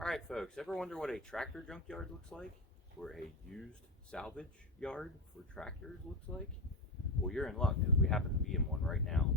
Alright folks, ever wonder what a tractor junkyard looks like? Or a used salvage yard for tractors looks like? Well, you're in luck because we happen to be in one right now.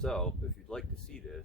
So, if you'd like to see this,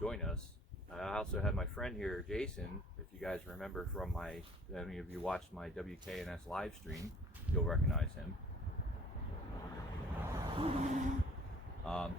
join us. I also have my friend here, Jason. If you guys remember from any of you watched my WKNS live stream, you'll recognize him.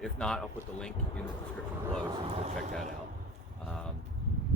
If not, I'll put the link in the description below so you can go check that out.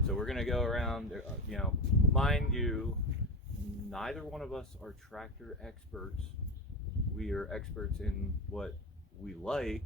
So we're going to go around, mind you, neither one of us are tractor experts. We are experts in what we like,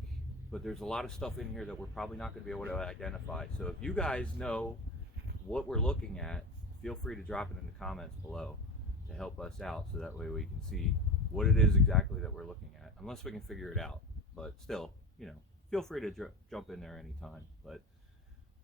but there's a lot of stuff in here that we're probably not going to be able to identify. So if you guys know what we're looking at, feel free to drop it in the comments below to help us out so that way we can see what it is exactly that we're looking at, unless we can figure it out. But still, feel free to jump in there anytime.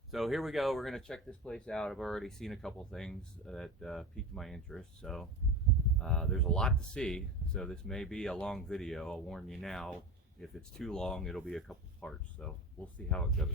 So here we go. We're going to check this place out. I've already seen a couple things that piqued my interest. So there's a lot to see. So this may be a long video. I'll warn you now. If it's too long, it'll be a couple parts. So we'll see how it goes.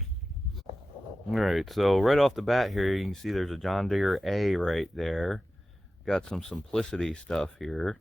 All right. So right off the bat here, you can see there's a John Deere A right there. Got some Simplicity stuff here.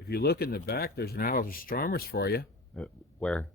If you look in the back, there's an Alice Stromers for you. Where?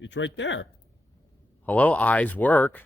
It's right there. Hello, eyes work.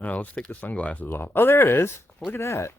Oh, let's take the sunglasses off. Oh, there it is. Look at that.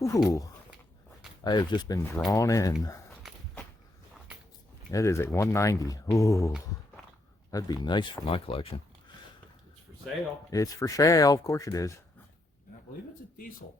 Whew. I have just been drawn in. That is a 190. Ooh, that'd be nice for my collection. It's for sale. It's for sale. Of course it is. And I believe it's a diesel.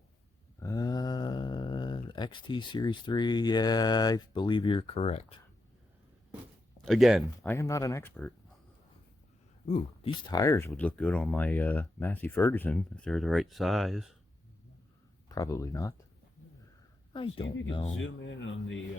XT Series 3. Yeah, I believe you're correct. Again, I am not an expert. Ooh, these tires would look good on my Massey Ferguson if they're the right size. Probably not. I don't know. Zoom in on the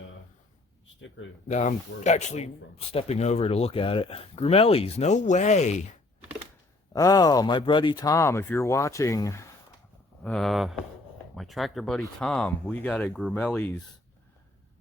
sticker. I'm actually stepping over to look at it. Grumelli's, no way. Oh, my buddy Tom, if you're watching, my tractor buddy Tom, we got a Grumelli's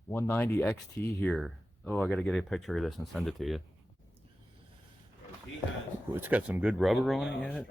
190 XT here. Oh, I got to get a picture of this and send it to you. Ooh, it's got some good rubber on it yet.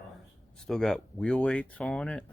Still got wheel weights on it.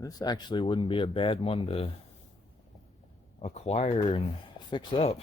This actually wouldn't be a bad one to acquire and fix up.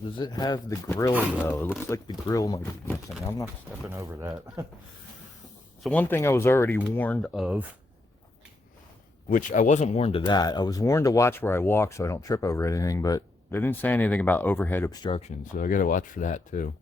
Does it have the grill though? It looks like the grill might be missing. I'm not stepping over that. So one thing I was already warned of, which I wasn't warned of that. I was warned to watch where I walk so I don't trip over anything, but they didn't say anything about overhead obstruction, so I got to watch for that too.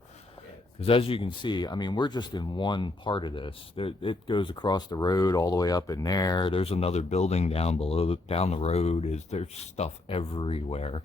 Because as you can see, I mean, we're just in one part of this. It goes across the road all the way up in there. There's another building down below, down the road. There's stuff everywhere.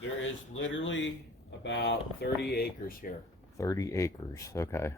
There is literally about 30 acres here. 30 acres, okay.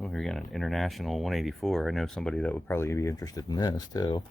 Oh, here you got an International 184. I know somebody that would probably be interested in this too.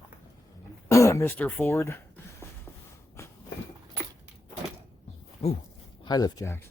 Mr. Ford. Ooh, high lift jacks.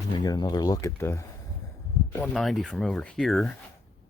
I'm gonna get another look at the 190 from over here.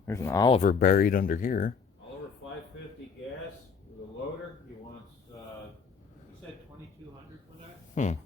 There's an Oliver buried under here. Oliver 550 gas with a loader. He wants, he said 2,200 for that.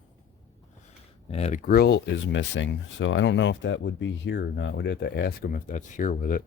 Yeah, the grill is missing, so I don't know if that would be here or not. We'd have to ask him if that's here with it.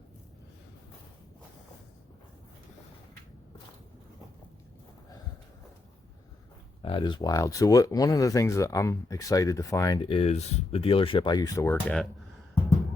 That is wild. So one of the things that I'm excited to find is the dealership I used to work at.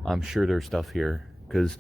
I'm sure there's stuff here because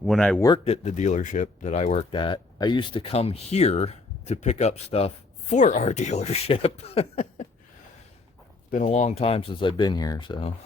when I worked at the dealership that I worked at, I used to come here to pick up stuff for our dealership. It's been a long time since I've been here, so.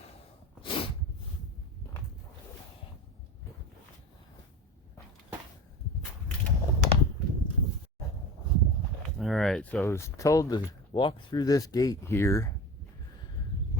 Alright, so I was told to walk through this gate here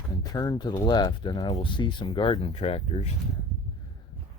and turn to the left and I will see some garden tractors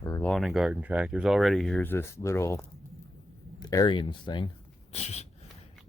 or lawn and garden tractors. Already here's this little Arians thing.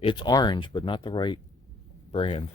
It's orange but not the right brand,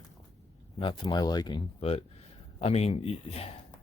not to my liking, but I mean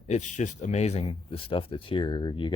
it's just amazing the stuff that's here. You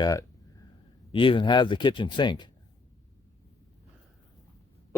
even have the kitchen sink.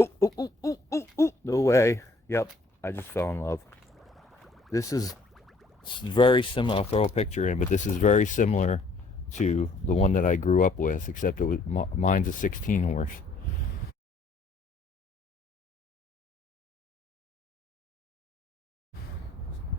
Oh, no way. Yep, I just fell in love. This is very similar. I'll throw a picture in, but this is very similar to the one that I grew up with, except it was mine's a 16 horse.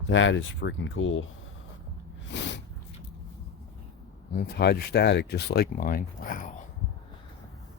That is freaking cool. And it's hydrostatic, just like mine. Wow.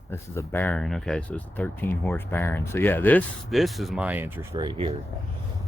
This is a Baron. Okay, so it's a 13 horse Baron. So yeah, this is my interest right here.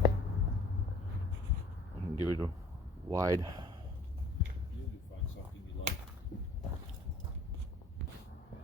I can give it a wide. You find something you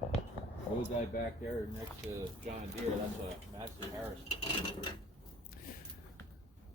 like. Little guy back there next to John Deere, that's a Massey Harris.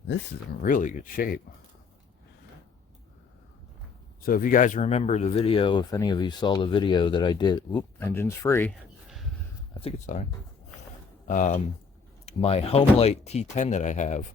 This is in really good shape. So if you guys remember the video, if any of you saw the video that I did, whoop, engine's free. That's a good sign. My Homelight T10 that I have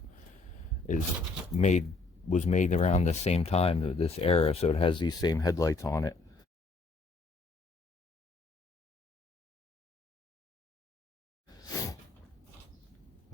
was made around the same time, this era, so it has these same headlights on it.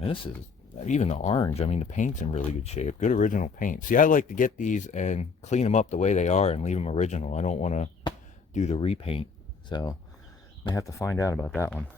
And this is, even the orange, I mean, the paint's in really good shape. Good original paint. See, I like to get these and clean them up the way they are and leave them original. I don't want to do the repaint. So, I may have to find out about that one.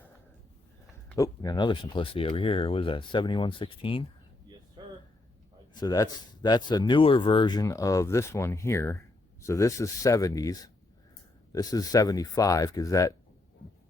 Oh, we got another Simplicity over here. What is that, 7116? Yes, sir. So that's a newer version of this one here. So this is 70s. This is 75, because that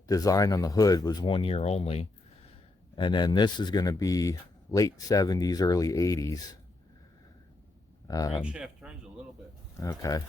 design on the hood was 1 year only. And then this is going to be late 70s, early 80s. Crankshaft turns a little bit. Okay.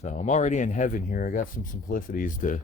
So I'm already in heaven here. I got some Simplicities to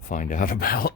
find out about.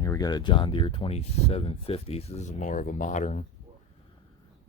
Here we got a John Deere 2750. So this is more of a modern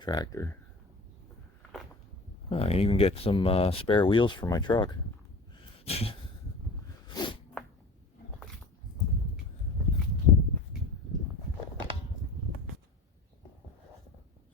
tractor. Oh, I can even get some spare wheels for my truck.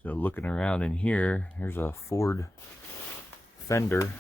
So looking around in here, there's a Ford fender.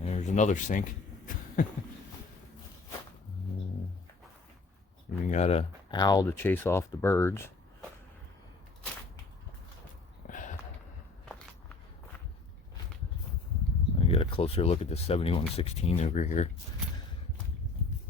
There's another sink. Even got a owl to chase off the birds. I get a closer look at the 7116 over here.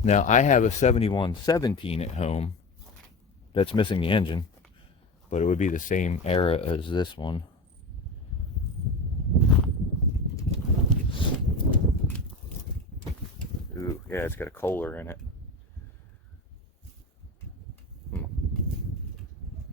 Now I have a 7117 at home that's missing the engine, but it would be the same era as this one. Ooh, yeah, it's got a Kohler in it.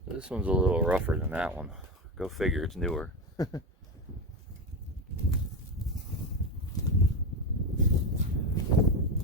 This one's a little rougher than that one. Go figure, it's newer.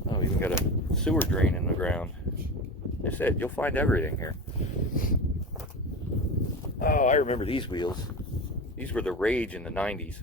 Oh, even got a sewer drain in the ground. I said, you'll find everything here. Oh, I remember these wheels. These were the rage in the 90s.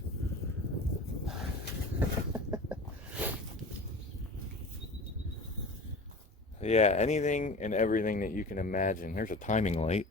Yeah, anything and everything that you can imagine. There's a timing light.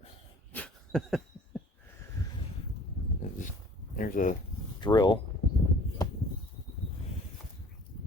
There's a drill.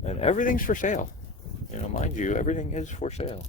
And everything's for sale. You know, mind you, everything is for sale.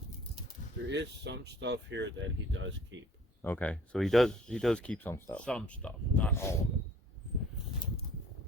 There is some stuff here that he does keep. Okay, so he does keep some stuff. Some stuff, not all of it.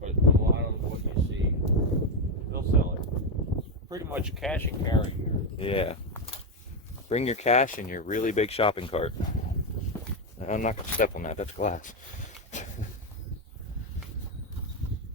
But a lot of what you see, they'll sell it. It's pretty much cash and carry here. Yeah. Bring your cash in your really big shopping cart. I'm not going to step on that, that's glass.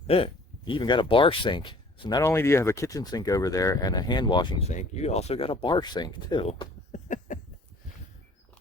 Yeah, you even got a bar sink. So not only do you have a kitchen sink over there and a hand washing sink, you also got a bar sink too.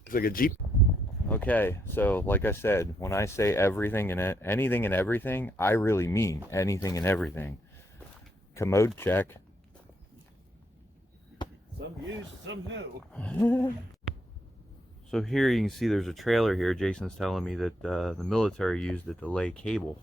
It's like a Jeep. Okay, so like I said, when I say everything and anything and everything, I really mean anything and everything. Commode check. Some used, some new. So here you can see there's a trailer here. Jason's telling me that the military used it to lay cable.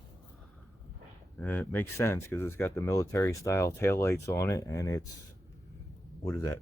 And it makes sense because it's got the military style taillights on it, and it's, what is that?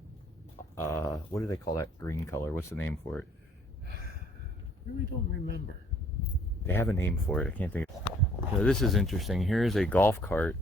What do they call that green color? What's the name for it? I really don't remember. They have a name for it. I can't think of it. So this is interesting. Here's a golf cart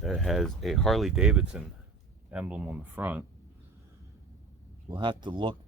that has a Harley Davidson emblem on the front. We'll have to look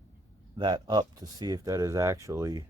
that up to see if that is actually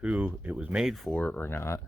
who it was made for or not.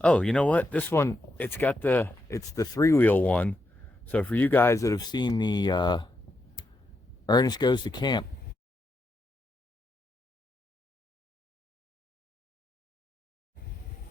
Oh, you know what? This one, it's the 3-wheel one. So for you guys that have seen the Ernest Goes to Camp,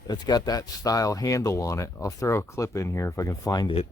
it's got that style handle on it. I'll throw a clip in here if I can find it.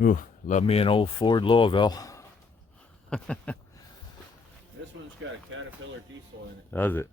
Ooh, love me an old Ford Louisville. This one's got a Caterpillar diesel in it. Does it?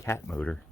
Cat motor.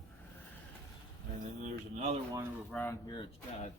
And then there's another one around here. It's got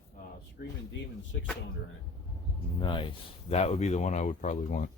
Screaming Demon 6-cylinder in it. Nice. That would be the one I would probably want.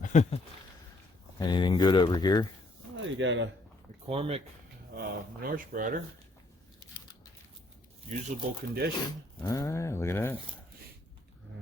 Anything good over here? Well, you got a McCormick North spreader. Usable condition. Alright, look at that.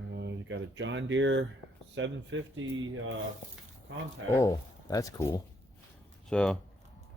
You got a John Deere 750 compact. Oh, that's cool. So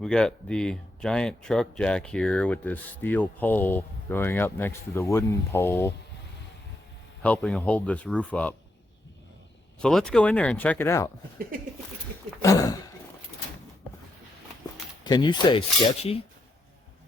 we got the giant truck jack here with this steel pole going up next to the wooden pole, helping hold this roof up. So let's go in there and check it out. Can you say sketchy?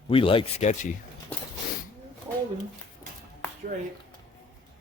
We like sketchy. Holding straight.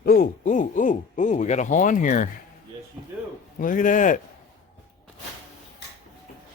Ooh, ooh, ooh, ooh, we got a Hawn here. Yes, you do. Look at that.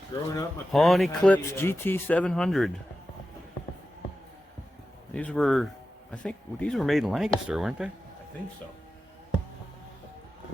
Growing up, my Hawn parents had Eclipse the, GT 700. These were, I think, these were made in Lancaster, weren't they? I think so.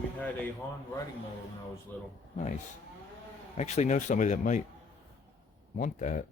We had a Hawn riding mower when I was little. Nice. I actually know somebody that might want that.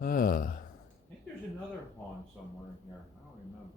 I think there's another Hawn somewhere in here. I don't remember.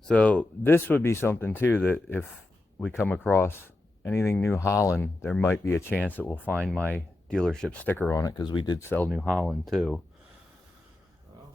So this would be something too that if we come across anything New Holland, there might be a chance that we'll find my dealership sticker on it because we did sell New Holland too. Well,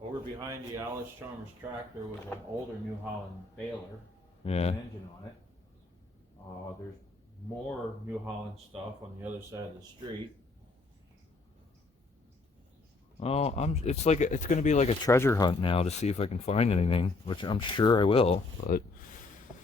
over behind the Alice Chalmers tractor was an older New Holland baler. Yeah. An engine on it. There's more New Holland stuff on the other side of the street. Well, it's going to be like a treasure hunt now to see if I can find anything, which I'm sure I will. But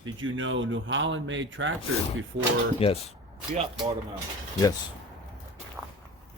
Did you know New Holland made tractors before yes, Fiat bought them out? yes.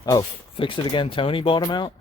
Oh, Fix It Again. Tony bought them out.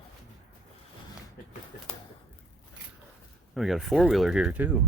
Oh, we got a 4-wheeler here too.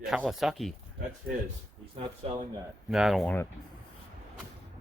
Yes. Kawasaki. That's his. He's not selling that. No, I don't want it.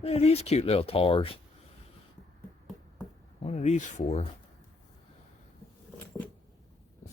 Look at these cute little tars. What are these for?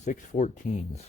614s.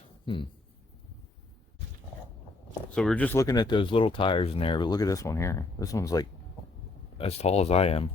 So we're just looking at those little tires in there, but look at this one here. This one's like as tall as I am.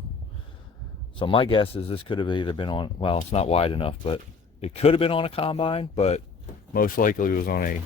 So my guess is this could have either been on, well, it's not wide enough, but it could have been on a combine, but most likely it was on a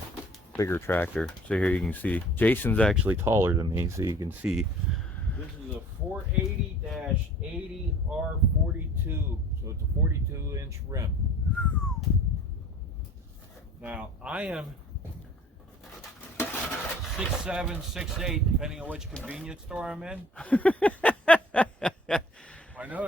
bigger tractor. So here you can see Jason's actually taller than me, so you can see. This is a 480-80R42, so it's a 42-inch rim. Now, I am 6'7", 6'8", depending on which convenience store I'm in.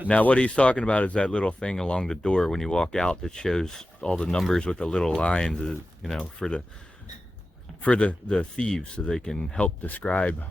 Now what he's talking about is that little thing along the door when you walk out that shows all the numbers with the little lines, you know, for the thieves, so they can help describe.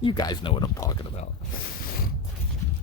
You guys know what I'm talking about.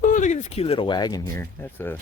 Oh, look at this cute little wagon here. That's a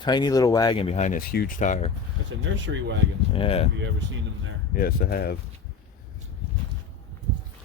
tiny little wagon behind this huge tire. It's a Nursery Wagon. Yeah. Have you ever seen them there? Yes, I have.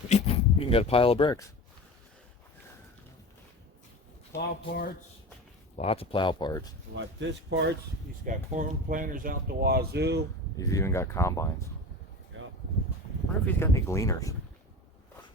You can get a pile of bricks. Plow parts. Lots of plow parts. Like disc parts. He's got corn planters out the wazoo. He's even got combines. Yep. I wonder if he's got any gleaners.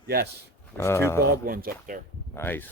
Yes. There's 2 Baldwins up there. Nice.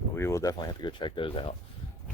We will definitely have to go check those out.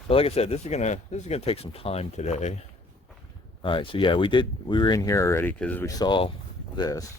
So like I said, this is gonna take some time today. All right, so yeah, we were in here already because we saw this,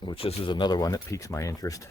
which this is another one that piques my interest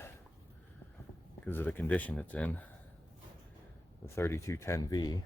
because of the condition it's in, the 3210V.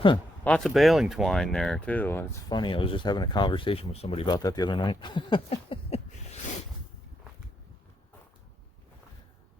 Huh, lots of baling twine there too. That's funny, I was just having a conversation with somebody about that the other night.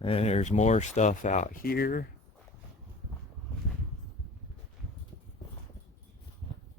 And there's more stuff out here.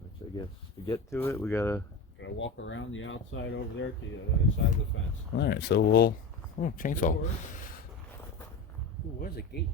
Which I guess to get to it, we gotta Gotta walk around the outside over there to the other side of the fence. All right, so we'll chainsaw. Ooh, where's the gate?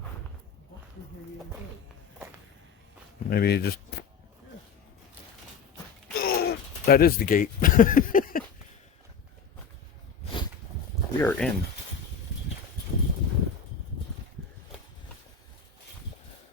Maybe just that is the gate. We are in.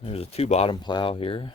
There's a 2-bottom plow here.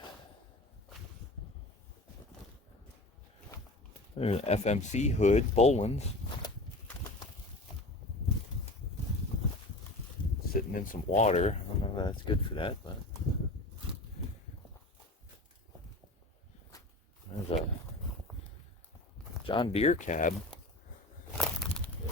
There's an FMC hood, Baldwin's. Sitting in some water. I don't know if that's good for that, but there's a John Deere cab. So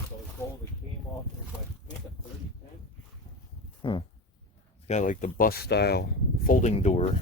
the goal that came off was like, I think a 3010. Huh. It's got like the bus style folding door.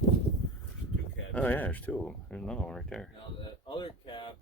Two cabs. Oh yeah, there's 2 of them. There's another one right there. Now the other cab,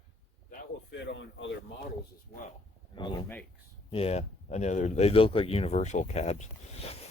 that will fit on other models as well, and other makes. Yeah, I know they look like universal cabs.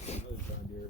Another John Deere,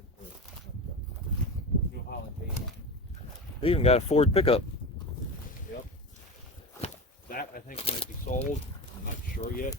New Holland paint. They even got a Ford pickup. Yep. That I think might be sold. I'm not sure yet.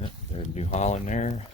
Yep, there's New Holland there.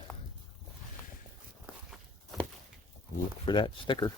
Look for that sticker.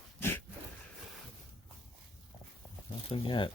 Nothing yet.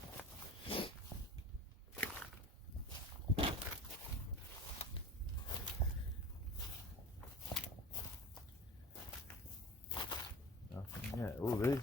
Nothing yet. Oh,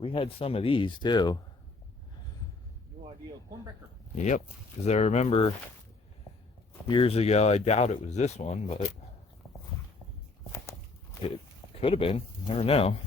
we had some of these too. New idea of cornbreaker. Yep, because I remember years ago, I doubt it was this one, but it could have been. Never know.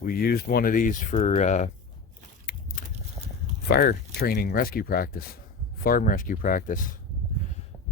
We used one of these for fire training, rescue practice, farm rescue practice.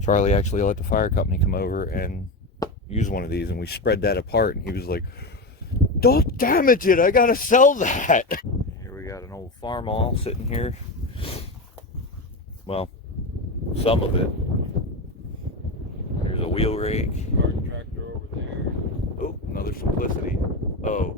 Charlie actually let the fire company come over and use one of these, and we spread that apart, and he was like, "Don't damage it, I gotta sell that." Here we got an old farm awl sitting here. Well, some of it. There's a wheel rake. Garden tractor over there. Oh, another Simplicity. Oh,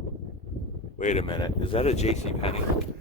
wait a minute. Is that a JCPenney?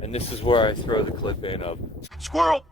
And this is where I throw the clip in of squirrel.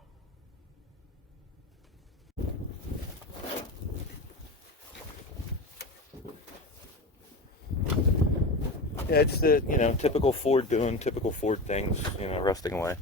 Yeah, it's the, typical Ford doing typical Ford things, rusting away.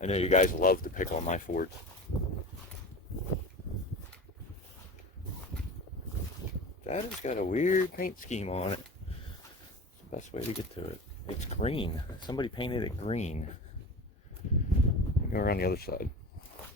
I know you guys love to pick on my Fords. That has got a weird paint scheme on it. It's the best way to get to it. It's green. Somebody painted it green. Let me go around the other side.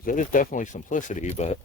That is definitely Simplicity, but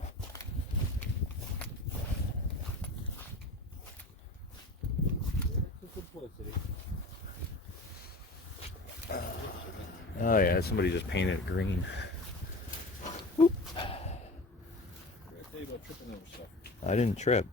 oh yeah, somebody just painted it green. Whoop. I tell you about tripping over stuff. I didn't trip.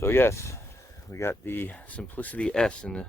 So yes, we got the Simplicity S in the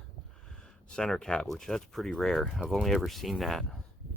center cap, which that's pretty rare. I've only ever seen that.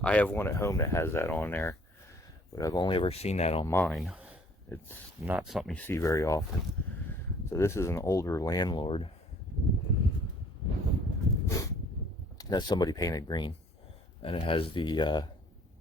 I have one at home that has that on there, but I've only ever seen that on mine. It's not something you see very often. So this is an older landlord that somebody painted green, and it has the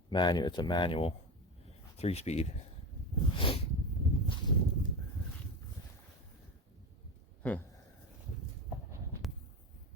manual. It's a manual 3-speed.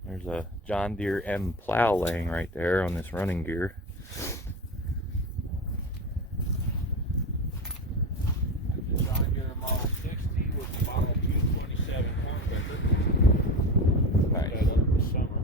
There's a John Deere M plow laying right there on this running gear. John Deere Model 60 with the Model 227 cornbreaker. Nice. That up this summer.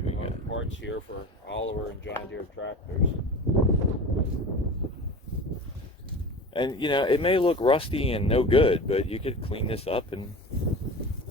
We got parts here for Oliver and John Deere tractors. And it may look rusty and no good, but you could clean this up and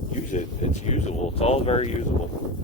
use it. It's usable. It's all very usable.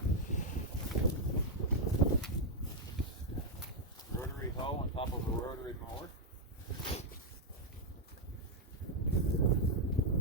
Rotary hoe on top of a rotary mower.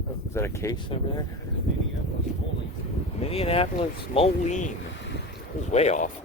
Oh, is that a case over there? That's a Minneapolis Moline. Minneapolis Moline. It was way off.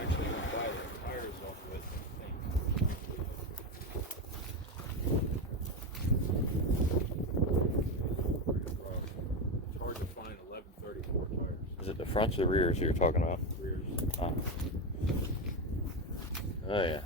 Actually, I'm going to buy the tires off of it. fronts or rears you're talking about? Rears. Oh, oh yeah.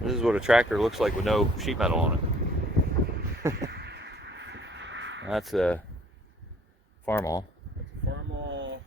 This is what a tractor looks like with no sheet metal on it. That's a Farmall. Farmall,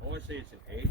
I want to say it's an H.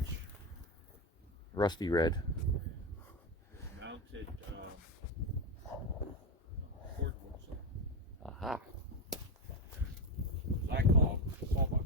Rusty red. Mounted Ford Wilson. Aha. I call them sawbuck.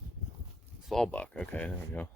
Sawbuck. Okay, there we go.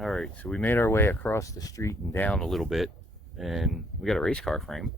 All right, so we made our way across the street and down a little bit, and we got a race car frame.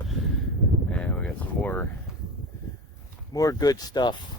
And we got some more good stuff.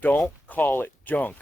Don't call it junk.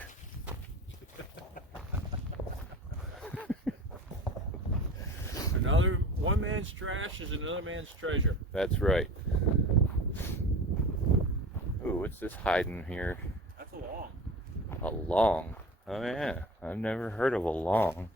Another one man's trash is another man's treasure. That's right. Ooh, what's this hiding here? That's a long. A long. Oh yeah, I've never heard of a long.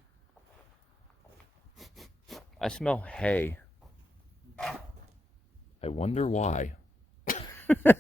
I smell hay. I wonder why. This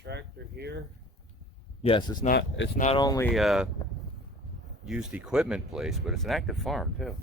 tractor here. Yes, it's not only a used equipment place, but it's an active farm too.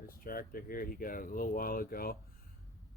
This tractor here, he got a little while ago.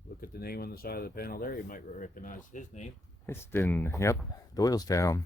Look at the name on the side of the panel there. You might recognize his name. It's in, yep, Doylestown.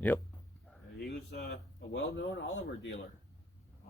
Yep. And he was a well-known Oliver dealer.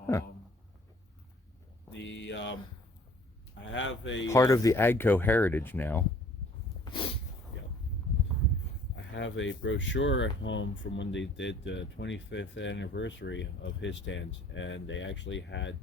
Huh. I have a Part of the Agco heritage now. I have a brochure at home from when they did the 25th anniversary of his stands, and they actually had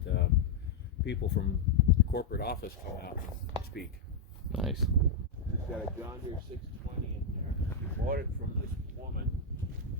people from the corporate office come out and speak. Nice. He's got a John Deere 620 in there. He bought it from this woman.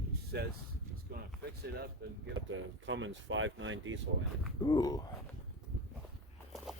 He says he's going to fix it up and get the Cummins 5.9 diesel in it. Ooh.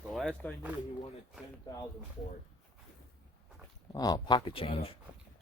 The last I knew, he wanted $10,000 for it. Oh, pocket Got change. a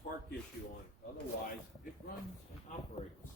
torque issue on it. Otherwise, it runs and operates.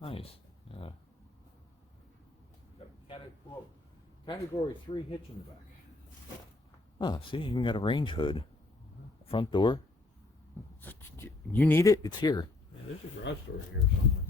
Nice. Yeah. Got a category 3 hitch in the back. Oh, see, you even got a range hood. Front door. You need it? It's here. Yeah, there's a garage door here somewhere.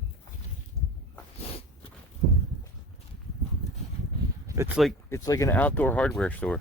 It's like an outdoor hardware store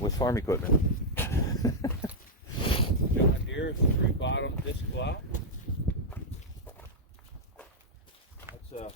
with farm equipment. John Deere 3-bottom disc plow. That's a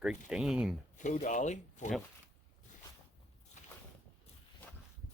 Great Dane. tow dolly for Yep.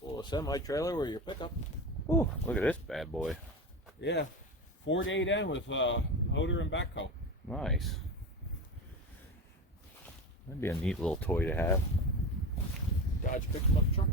pull a semi-trailer or your pickup. Ooh, look at this bad boy. Yeah, Ford 8N with motor and backhoe. Nice. That'd be a neat little toy to have. Dodge pickup truck.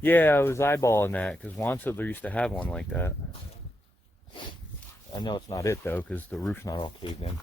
Yeah, I was eyeballing that because Wansedler used to have one like that. I know it's not it though because the roof's not all caved in.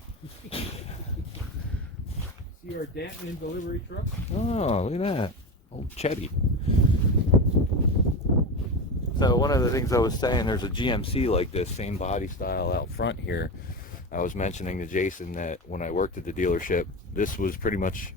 See our Danton delivery truck? Oh, look at that. Old Chevy. So one of the things I was saying, there's a GMC like this, same body style out front here. I was mentioning to Jason that when I worked at the dealership, this was pretty much,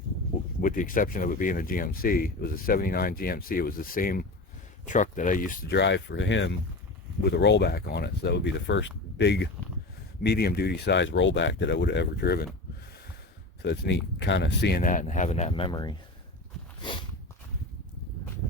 with the exception of it being a GMC, it was a 79 GMC. It was the same truck that I used to drive for him with a rollback on it. So that would be the first big medium duty size rollback that I would have ever driven. So it's neat kind of seeing that and having that memory.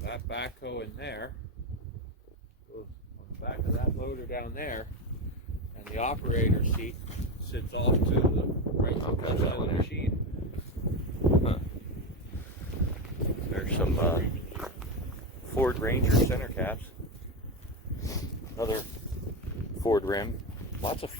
That backhoe in there goes on the back of that loader down there, and the operator seat sits off to the right side of the machine. Huh. There's some Ford Ranger center caps. Another Ford rim. Lots of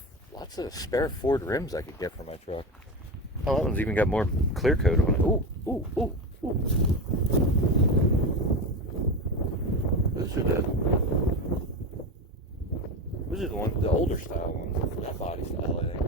spare Ford rims I could get for my truck. Oh, that one's even got more clear coat on it. Ooh, ooh, ooh, ooh. Those are the older style ones for that body style, I think.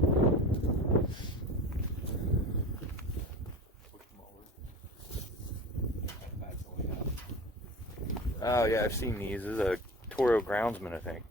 Oh yeah, I've seen these. This is a Toro Groundsman, I think.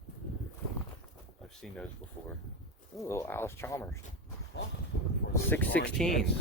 I've seen those before. Ooh, little Alice Chalmers. 616s.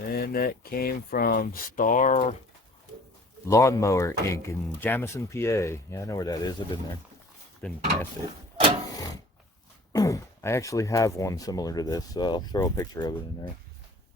And that came from Star Lawnmower Inc. in Jamison, PA. Yeah, I know where that is. I've been there. Been past it. I actually have one similar to this, so I'll throw a picture of it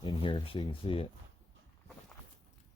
in here so you can see it.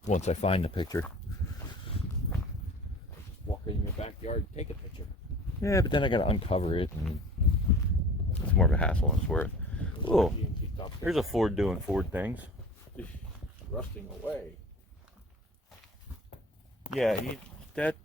Once I find the picture. Walk in your backyard and take a picture. Yeah, but then I gotta uncover it, and it's more of a hassle than it's worth. Oh, here's a Ford doing Ford things. Rusting away. Yeah, that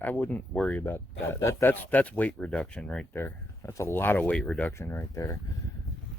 I wouldn't worry about that. That's weight reduction right there. That's a lot of weight reduction right there.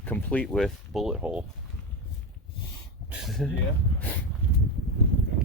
Complete with bullet hole. Yeah.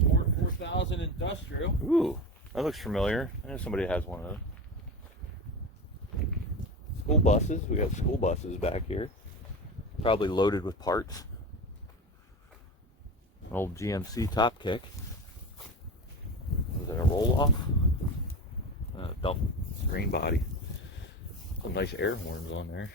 Ford 4000 Industrial. Ooh, that looks familiar. I know somebody has one of those. School buses. We got school buses back here. Probably loaded with parts. An old GMC top kick. Was it a roll-off? Dump green body. Some nice air horns on there.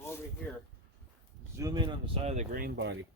Over here. Zoom in on the side of the green body.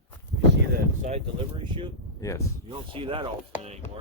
You see that side delivery chute? Yes. You don't see that often anymore.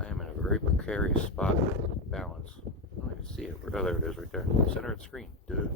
I am in a very precarious spot to balance. I don't even see it. Oh, there it is right there. Center of the screen. Dude.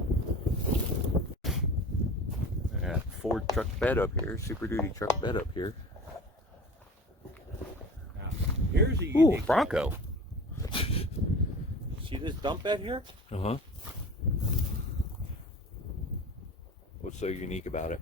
I got Ford truck bed up here. Super Duty truck bed up here. Now, here's a Ooh, unique Bronco. See this dump bed here? Uh-huh. What's so unique about it?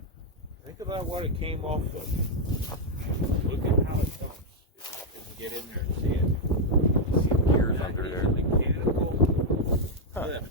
Think about what it came off of. Look at how it dumps. If you can get in there and see it. See the gears That under is there. a mechanical Huh. lift.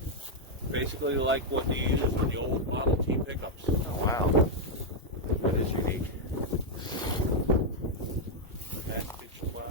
Basically like what they use on the old Model T pickups. Oh, wow. That is unique. That pitch plow.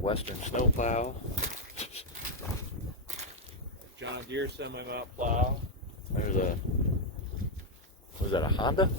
Western snowplow. John Deere semi-mount plow. There's a, was that a Honda?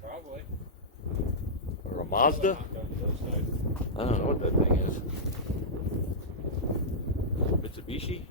Probably. Or a Mazda? I don't know what that thing is. Mitsubishi?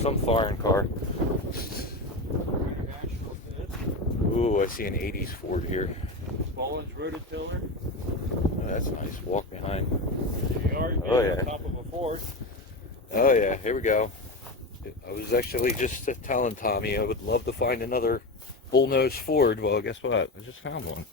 Some foreign car. Ooh, I see an 80s Ford here. Baldwin's rooted tiller. Oh, that's nice. Walk behind. Oh yeah. On top of a Ford. Oh yeah, here we go. I was actually just telling Tommy I would love to find another bull-nosed Ford. Well, guess what? I just found one.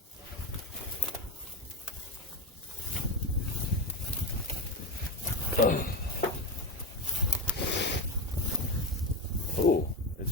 Oh, it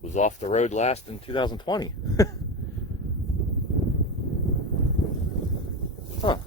was off the road last in 2020. Huh.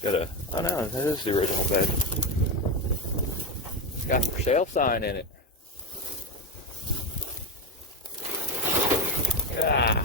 Got a, oh no, that is the original bed. It's got a for sale sign in it. Ah.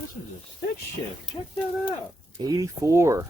This is a stick shift. Check that out. 84.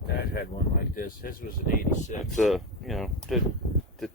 My dad had one like this. His was an 86. It's a, you know, the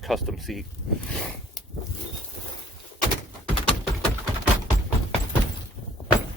custom seat.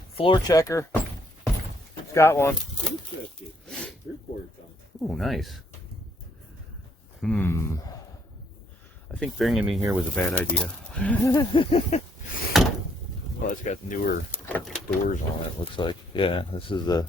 Floor checker. It's got one. 250. 3/4 ton. Ooh, nice. I think bringing me here was a bad idea. Well, it's got newer doors on it, looks like. Yeah, this is the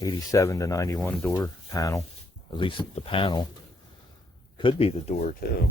87 to 91 door panel. At least the panel. Could be the door, too.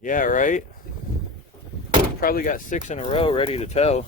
Yeah, right? Probably got 6 in a row ready to tow.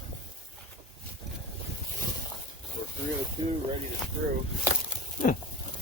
Or 302 ready to screw.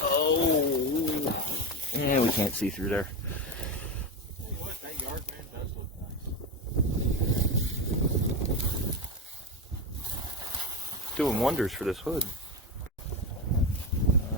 Oh. Yeah, we can't see through there. Tell you what, that yard man does look nice. Doing wonders for this hood.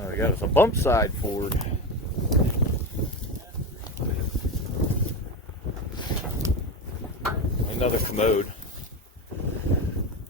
We got us a bump side Ford. Another commode.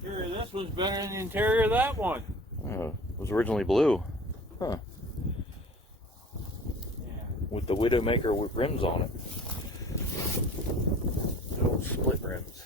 Here, this one's better than the interior of that one. Oh, it was originally blue. Huh. Yeah. With the Widowmaker with rims on it. old split rims.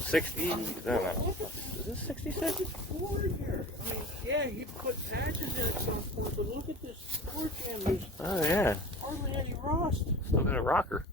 60, no, is this 66? It's board here. I mean, yeah, he put patches in at some point, but look at this door jam. There's Oh yeah, hardly any rust. still got a rocker.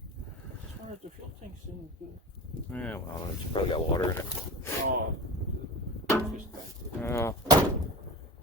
Just wonder if the fuel tank's in good. Yeah, well, it's probably got water in it. Oh,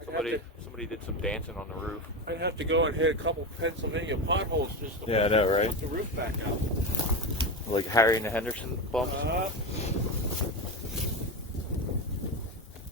Somebody did some dancing on the roof. I'd have to go and hit a couple Pennsylvania potholes just to Yeah, I know, right? put the roof back out. Like Harry and the Henderson bumps. I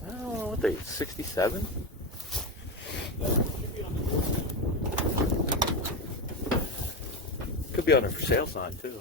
don't know what they 67. Could be on a for sale sign too.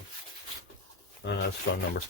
Oh, that's a phone number.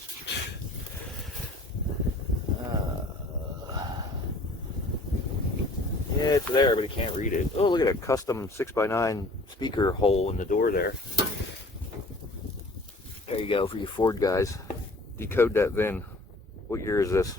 Yeah, it's there, but he can't read it. Oh, look at a custom 6x9 speaker hole in the door there. There you go for you Ford guys. Decode that VIN. What year is this?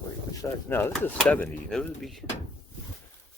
Wait, which side? No, this is 70. That would be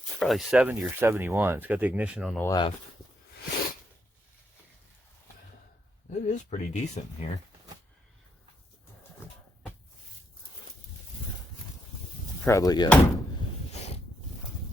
it's probably 70 or 71. It's got the ignition on the left. It is pretty decent here. Probably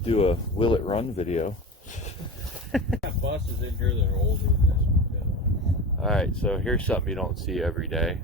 do a will it run video. Got buses in here that are older than this one. Alright, so here's something you don't see every day,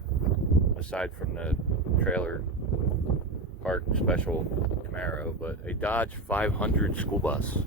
aside from the trailer park special Camaro, but a Dodge 500 school bus.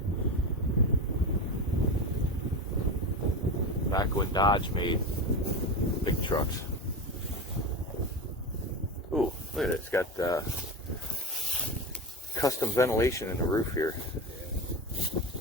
Back when Dodge made big trucks. Ooh, look at it, it's got custom ventilation in the roof here.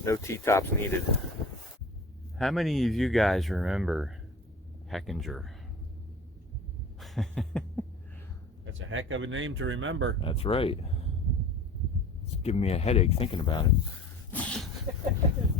No T-tops needed. How many of you guys remember Heckinger? That's a heck of a name to remember. That's right. It's giving me a headache thinking about it.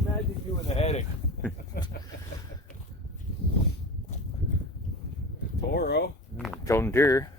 Imagine you with a headache. Toro. John Deere.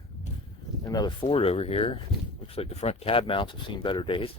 Another Ford over here. Looks like the front cab mounts have seen better days.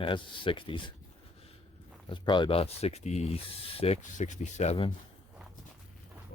Yeah, that's the 60s. That's probably about 66, 67.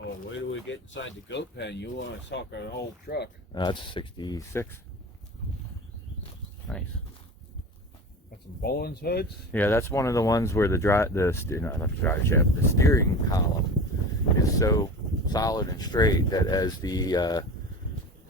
Oh, wait till we get inside the goat pen. You want to talk an old truck. That's 66. Nice. Got some Baldwin's hoods. Yeah, that's one of the ones where the steering column is so solid and straight that as the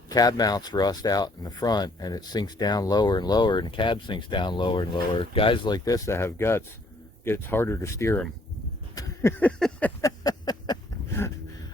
cab mounts rust out in the front and it sinks down lower and lower and the cab sinks down lower and lower, guys like this that have guts, it's harder to steer them.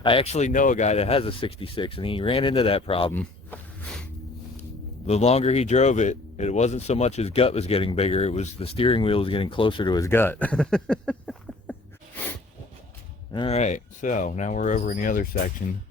I actually know a guy that has a 66 and he ran into that problem. The longer he drove it, it wasn't so much his gut was getting bigger, it was the steering wheel was getting closer to his gut. Alright, so now we're over in the other section.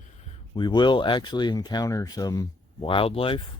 We will actually encounter some wildlife,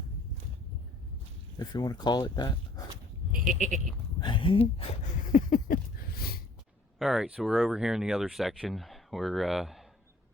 if you want to call it that. Alright, so we're over here in the other section. We're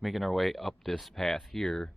making our way up this path here.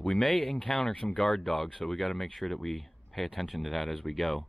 We may encounter some guard dogs, so we got to make sure that we pay attention to that as we go.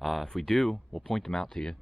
If we do, we'll point them out to you.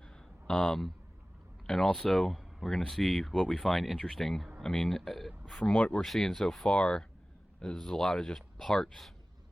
And also, we're going to see what we find interesting. I mean, from what we're seeing so far, there's a lot of just parts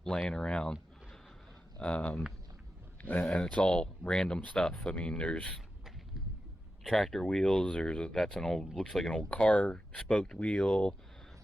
laying around. And it's all random stuff. I mean, there's tractor wheels, that's an old, looks like an old car spoked wheel.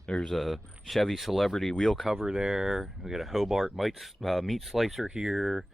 There's a Chevy Celebrity wheel cover there. We got a Hobart meat slicer here.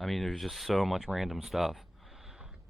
I mean, there's just so much random stuff.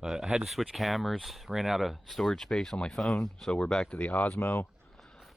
But I had to switch cameras, ran out of storage space on my phone, so we're back to the Osmo.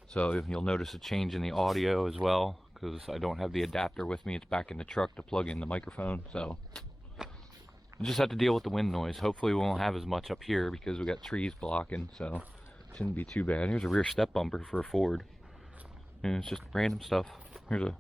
So you'll notice a change in the audio as well, because I don't have the adapter with me. It's back in the truck to plug in the microphone. So I just have to deal with the wind noise. Hopefully we won't have as much up here because we got trees blocking, so it shouldn't be too bad. Here's a rear step bumper for a Ford. And it's just random stuff. Here's a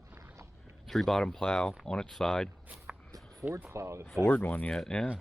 3-bottom plow on its side. Ford plow. Ford one yet, yeah.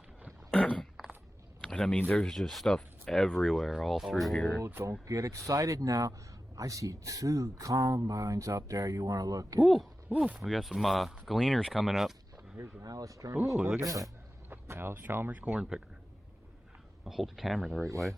And I mean, there's just stuff everywhere all through here. Oh, don't get excited now. I see 2 combines up there you want to look at. Ooh, ooh. We got some Gleaners coming up. Here's an Alice Chalmers. Ooh, look at that. Alice Chalmers corn picker. I'll hold the camera the right way.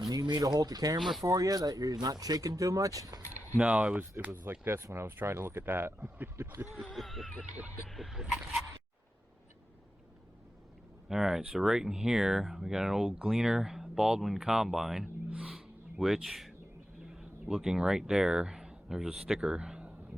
You need me to hold the camera for you, that you're not shaking too much? No, it was like this when I was trying to look at that. Alright, so right in here we got an old Gleaner Baldwin combine, which, looking right there, there's a sticker.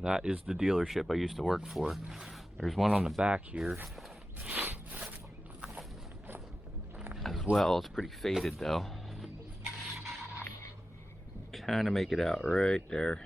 That is the dealership I used to work for. There's one on the back here as well. It's pretty faded though. Kind of make it out right there.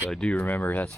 So I do remember that's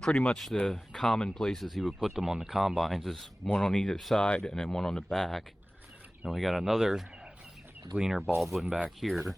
pretty much the common places he would put them on the combines, is one on either side and then one on the back. And we got another Gleaner Baldwin back here.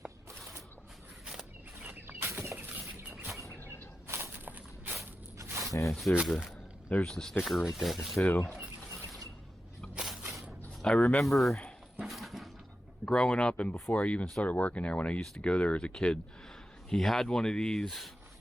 And there's the sticker right there too. I remember growing up and before I even started working there, when I used to go there as a kid, he had one of these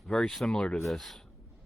very similar to this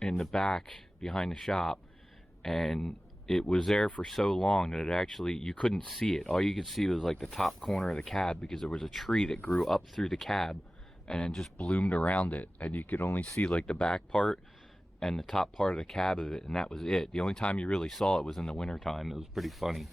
in the back behind the shop, and it was there for so long that it actually, you couldn't see it. All you could see was like the top corner of the cab, because there was a tree that grew up through the cab and then just bloomed around it, and you could only see like the back part and the top part of the cab of it, and that was it. The only time you really saw it was in the winter time. It was pretty funny.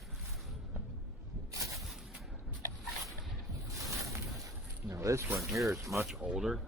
Now this one here is much older.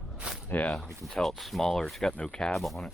Yeah, you can tell it's smaller. It's got no cab on it.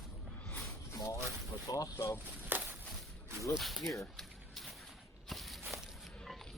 Smaller, but also, if you look here,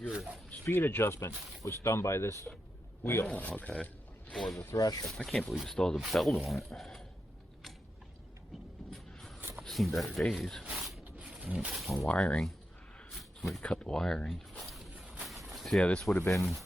your speed adjustment was done by this wheel. Oh, okay. For the thresher. I can't believe it still has a belt on it. Seen better days. On wiring. Somebody cut the wiring. So yeah, this would have been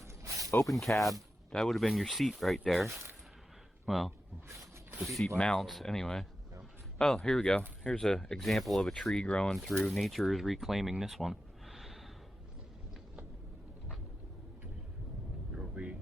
open cab. That would have been your seat right there. Well, the seat mounts anyway. Yep. Oh, here we go. Here's an example of a tree growing through. Nature is reclaiming this one. There will be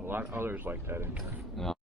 a lot of others like that in here. No.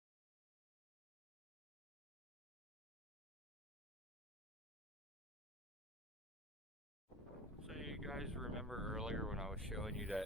So you guys remember earlier when I was showing you that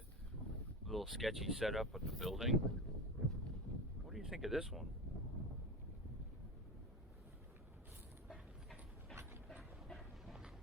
little sketchy setup with the building? What do you think of this one?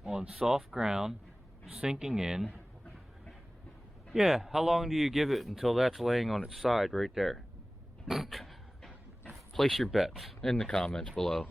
On soft ground, sinking in. Yeah, how long do you give it until that's laying on its side right there? Place your bets in the comments below.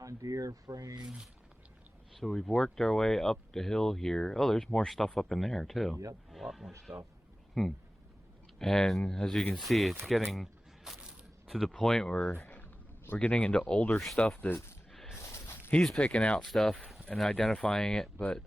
On Deere frame. So we've worked our way up the hill here. Oh, there's more stuff up in there too. Yep, a lot more stuff. And as you can see, it's getting to the point where we're getting into older stuff that he's picking out stuff and identifying it, but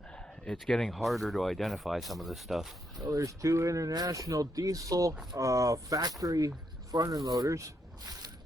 it's getting harder to identify some of this stuff. So there's two International Diesel factory front end loaders.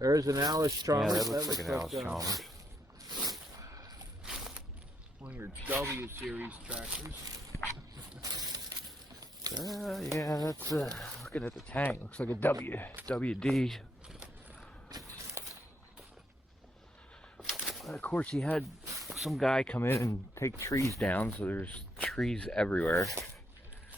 There's an Alice Chalmers. Yeah, that looks like an Alice Chalmers. One of your W series tractors. Yeah, that's looking at the tank. Looks like a WD. Of course, he had some guy come in and take trees down, so there's trees everywhere.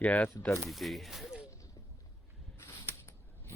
Yeah, that's a WD.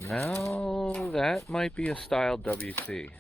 Now, that might be a style WC.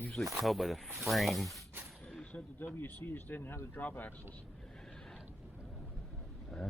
Usually tell by the frame. You said the WCs didn't have the drop axles.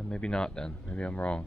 Maybe not then. Maybe I'm wrong.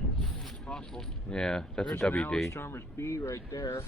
It's possible. Yeah, that's There's a an WD. Alice Chalmers B right there.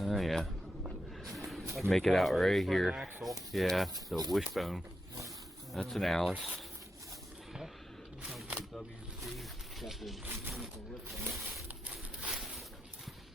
Oh yeah. Like Make a it out front right here. Axle. Yeah, the wishbone. That's an Alice.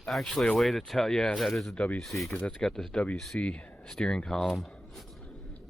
Actually, a way to tell, yeah, that is a WC, because that's got this WC steering column,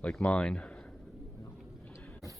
like mine.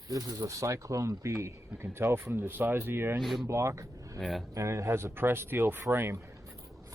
This is a Cyclone B. You can tell from the size of your engine block, Yeah. and it has a pressed steel frame.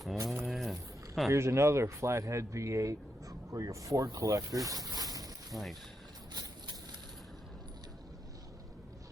Oh yeah. Huh. Here's another flathead V8 for your Ford collectors. Nice.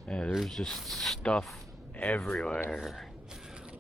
Yeah, there's just stuff everywhere.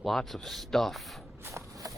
Lots of stuff.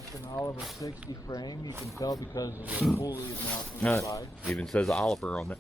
It's an Oliver 60 frame. You can tell because of the pulley mounted on the side. Even says Oliver on it.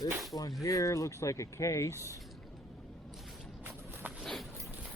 This one here looks like a case.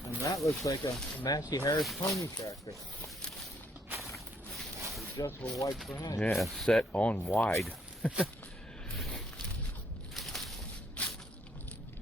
And that looks like a Massey Harris pony tractor. Adjustable wide frame. Yeah, set on wide.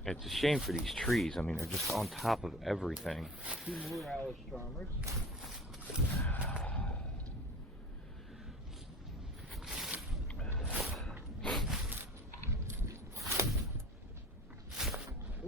It's a shame for these trees. I mean, they're just on top of everything. 2 more Alice Stormers.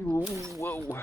Ooh, whoa.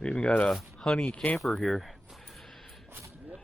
We even got a honey camper here. Yep.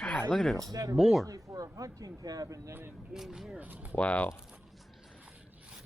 God, look at it. That More. originally for a hunting cabin, then it came here. Wow.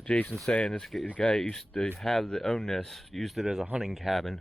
Jason's saying this guy used to own this, used it as a hunting cabin.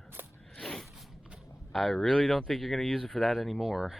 I really don't think you're going to use it for that anymore.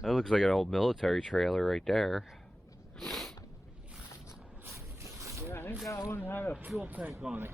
That looks like an old military trailer right there. Yeah, I think that one had a fuel tank on it.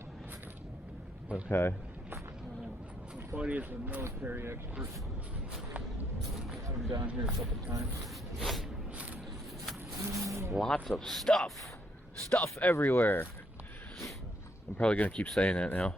Okay. My buddy is a military expert. I've been down here a couple times. Lots of stuff. Stuff everywhere. I'm probably going to keep saying that now.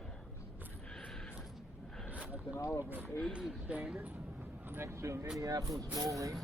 That's an Oliver 80 standard next to a Minneapolis Moline.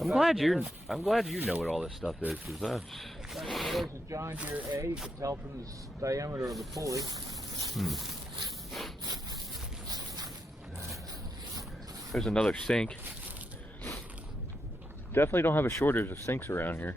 I'm glad you know what all this stuff is, because There's a John Deere A. You can tell from the diameter of the pulley. There's another sink. Definitely don't have a shortage of sinks around here.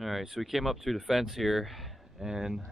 Alright, so we came up through the fence here, and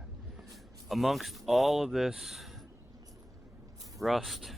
amongst all of this rust,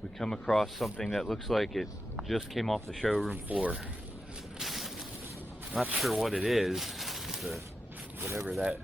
we come across something that looks like it just came off the showroom floor. Not sure what it is, whatever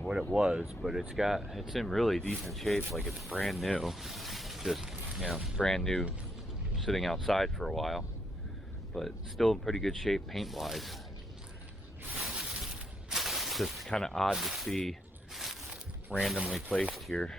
what it was, but it's in really decent shape, like it's brand new. Just, you know, brand new, sitting outside for a while, but still in pretty good shape paint wise. Just kind of odd to see randomly placed here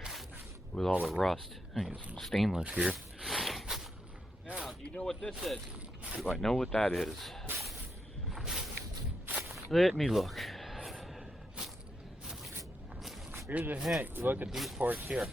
with all the rust. I think it's stainless here. Now, do you know what this is? Do I know what that is? Let me look. Here's a hint. You look at these parts here.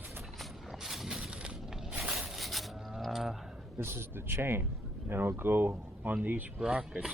This is the chain, and it'll go on these sprockets,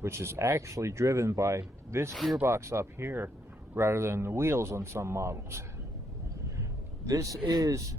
which is actually driven by this gearbox up here rather than the wheels on some models. This is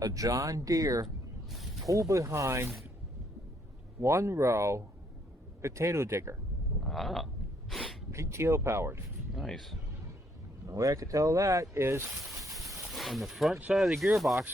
a John Deere pull behind 1 row potato digger. Ah, PTO powered. nice. The way I could tell that is on the front side of the gearbox,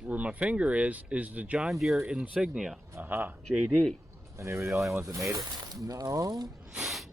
where my finger is the John Deere insignia. Aha. JD. And they were the only ones that made it? No,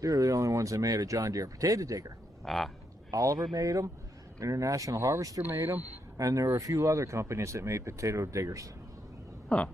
they were the only ones that made a John Deere potato digger. Ah. Oliver made them, International Harvester made them, and there were a few other companies that made potato diggers. Huh.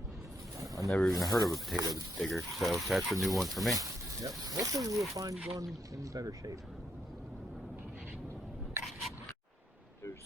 I've never even heard of a potato digger, so that's a new one for me. Yep. Hopefully we'll find one in better shape.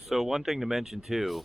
So one thing to mention too,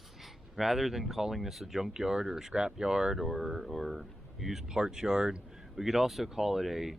rather than calling this a junkyard or a scrap yard or used parts yard, we could also call it a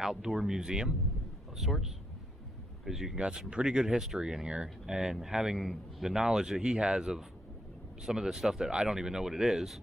outdoor museum of sorts, because you got some pretty good history in here, and having the knowledge that he has of some of the stuff that I don't even know what it is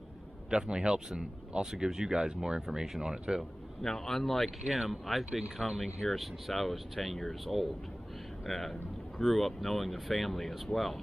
definitely helps, and also gives you guys more information on it too. Now, unlike him, I've been coming here since I was 10 years old. Grew up knowing the family as well.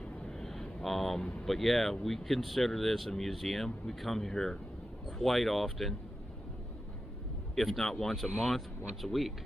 But yeah, we consider this a museum. We come here quite often, if not once a month, once a week.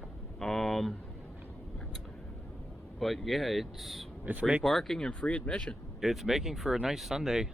But yeah, it's free parking and free admission. It's making for a nice Sunday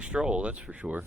stroll, that's for sure.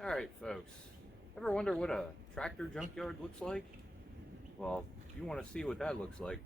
Alright folks, ever wonder what a tractor junkyard looks like? Well, if you want to see what that looks like,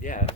Yeah.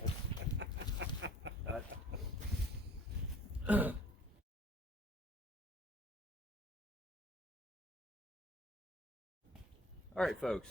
All right, folks.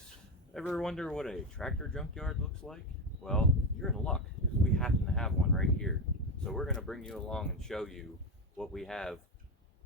Ever wonder what a tractor junkyard looks like? Well, you're in luck because we happen to have one right here. So we're going to bring you along and show you what we have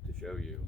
to show you.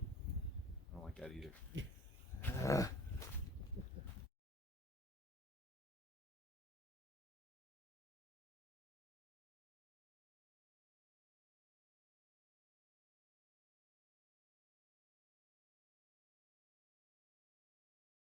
I don't like that either.